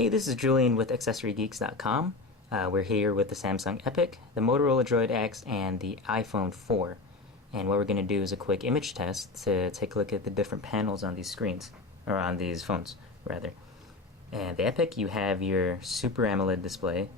Hey, this is Julian with AccessoryGeeks.com. We're here with the Samsung Epic, the Motorola Droid X, and the iPhone 4. And what we're going to do is a quick image test to take a look at the different panels on these screens, or on these phones, rather. And the Epic, you have your Super AMOLED display,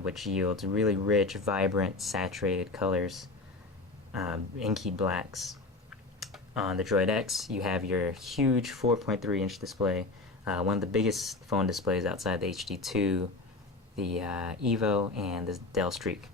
which yields really rich, vibrant, saturated colors, inky blacks. On the Droid X, you have your huge 4.3-inch display, one of the biggest phone displays outside the HD2, the Evo, and the Dell Streak.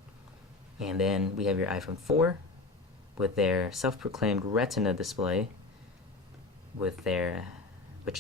And then we have your iPhone 4 with their self-proclaimed Retina display, which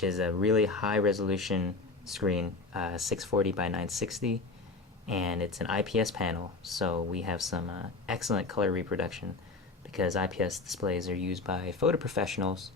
is a really high-resolution screen, 640 by 960, and it's an IPS panel, so we have some excellent color reproduction because IPS displays are used by photo professionals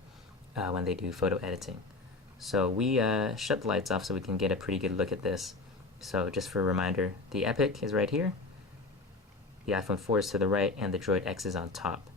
when they do photo editing. So we shut the lights off so we can get a pretty good look at this. So just for a reminder, the Epic is right here, the iPhone 4 is to the right, and the Droid X is on top.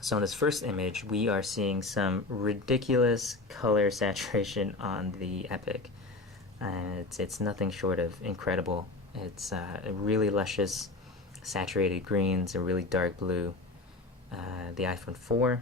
So in this first image, we are seeing some ridiculous color saturation on the Epic. It's nothing short of incredible. It's a really luscious saturated greens, a really dark blue. The iPhone 4,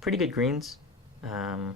pretty good greens, and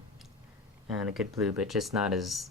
a good blue, but just not as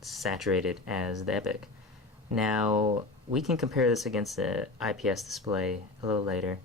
saturated as the Epic. Now, we can compare this against the IPS display a little later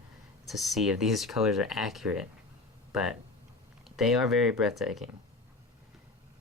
to see if these colors are accurate, but they are very breathtaking.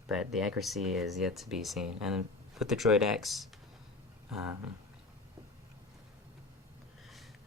But the accuracy is yet to be seen. And with the Droid X,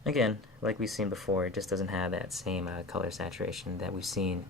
again, like we've seen before, it just doesn't have that same color saturation that we've seen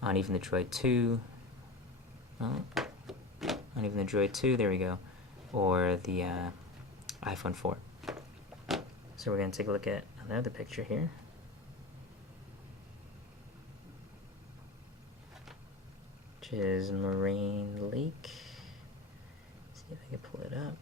on even the Droid 2. On even the Droid 2, there we go, or the iPhone 4. So we're going to take a look at another picture here. Which is Moraine Lake. Let's see if I can pull it up.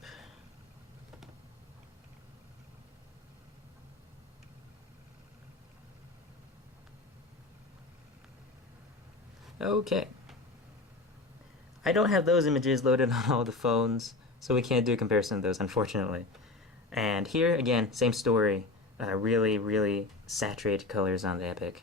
Okay. I don't have those images loaded on all the phones, so we can't do a comparison of those, unfortunately. And here, again, same story. Really, really saturated colors on the Epic.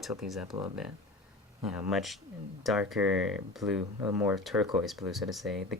Tilt these up a little bit. Much darker blue, a little more turquoise blue, so to say. The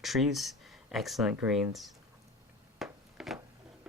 trees, excellent greens.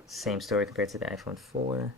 Same story compared to the iPhone 4.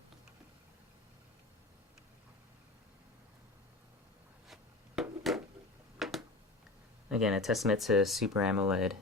Again, a testament to Super AMOLED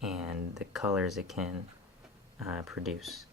and the colors it can produce.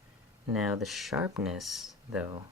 Now, the sharpness, though,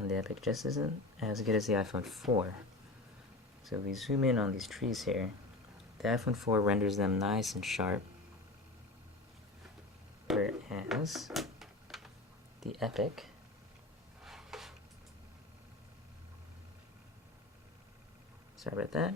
on the Epic just isn't as good as the iPhone 4. So if we zoom in on these trees here, the iPhone 4 renders them nice and sharp, whereas the Epic sorry about that.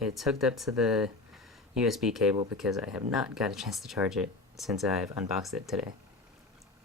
It's hooked up to the USB cable because I have not got a chance to charge it since I've unboxed it today.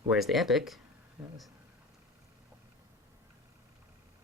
Whereas the Epic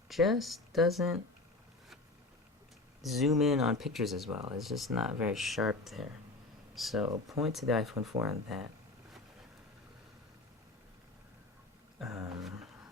just doesn't zoom in on pictures as well. It's just not very sharp there. So point to the iPhone 4 on that.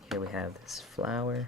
Here we have this flower,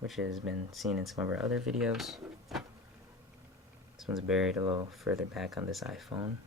which has been seen in some of our other videos. This one's buried a little further back on this iPhone.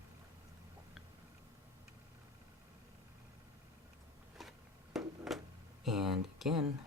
And again,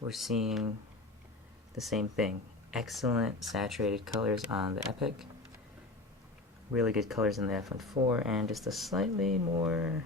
we're seeing the same thing. Excellent saturated colors on the Epic. Really good colors in the iPhone 4, and just a slightly more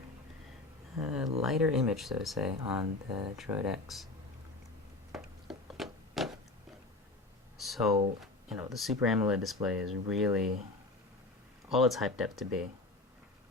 lighter image, so to say, on the Droid X. So, the Super AMOLED display is really all it's hyped up to be.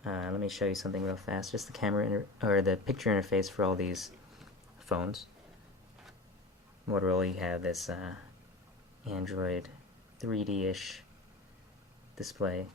Let me show you something real fast. Just the camera or the picture interface for all these phones. Motorola, you have this Android 3D-ish display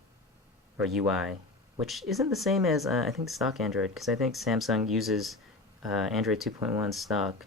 or UI, which isn't the same as I think stock Android, because I think Samsung uses Android 2.1 stock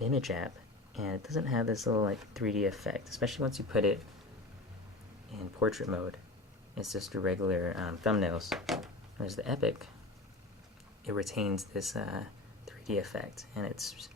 image app, and it doesn't have this little like 3D effect, especially once you put it in portrait mode. It's just a regular thumbnails. Whereas the Epic, it retains this 3D effect, and it's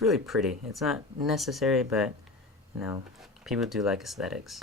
really pretty. It's not necessary, but you know, people do like aesthetics.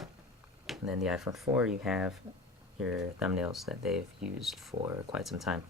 And then the iPhone 4, you have your thumbnails that they've used for quite some time.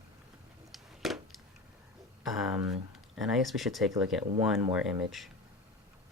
And I guess we should take a look at one more image.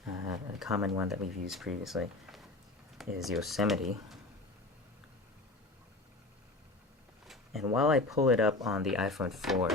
A common one that we've used previously is Yosemite. And while I pull it up on the iPhone 4,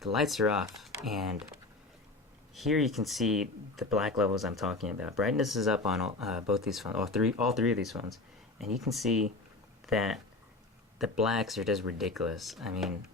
the lights are off, and here you can see the black levels I'm talking about. Brightness is up on both these phones, all three of these phones, and you can see that the blacks are just ridiculous. I mean,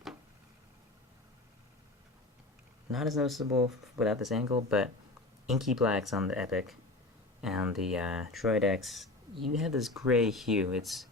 not as noticeable without this angle, but inky blacks on the Epic, and the Droid X, you have this gray hue. It's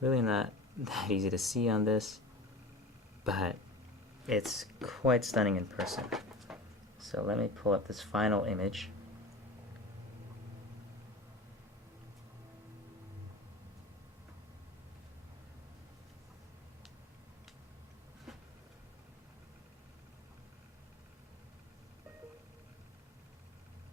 really not that easy to see on this, but it's quite stunning in person. So let me pull up this final image.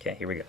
Okay, here we go.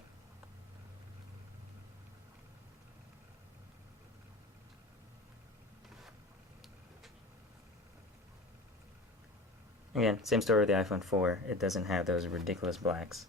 Again, same story with the iPhone 4. It doesn't have those ridiculous blacks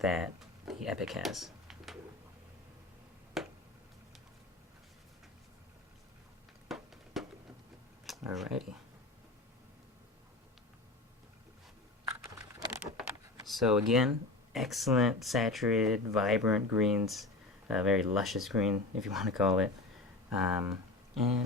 that the Epic has. Alrighty. So again, excellent saturated, vibrant greens, very luscious green, if you want to call it. And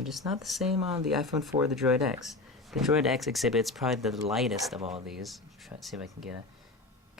just not the same on the iPhone 4 or the Droid X. The Droid X exhibits probably the lightest of all these. Try to see if I can get a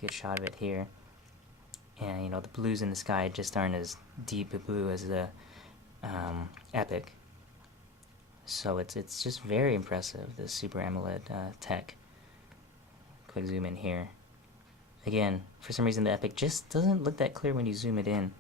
good shot of it here. And you know, the blues in the sky just aren't as deep a blue as the Epic. So it's just very impressive, the Super AMOLED tech. Quick zoom in here. Again, for some reason the Epic just doesn't look that clear when you zoom it in.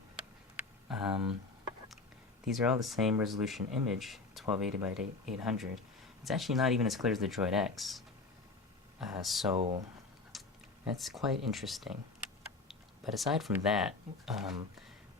These are all the same resolution image, 1280 by 800. It's actually not even as clear as the Droid X. So that's quite interesting. But aside from that,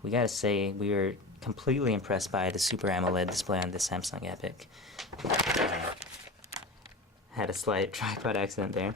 we gotta say we were completely impressed by the Super AMOLED display on the Samsung Epic. Had a slight tripod accident there,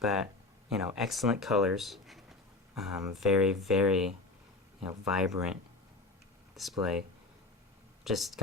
but you know, excellent colors, very, very, vibrant display, just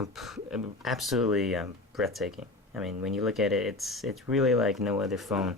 absolutely breathtaking. I mean, when you look at it, it's really like no other phone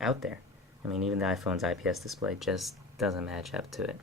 out there. I mean, even the iPhone's IPS display just doesn't match up to it.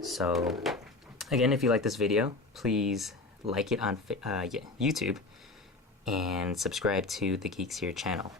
So, again, if you like this video, please like it on YouTube and subscribe to the Geeks Here channel.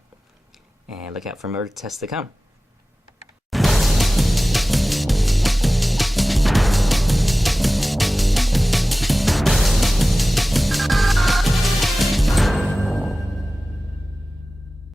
And look out for more tests to come.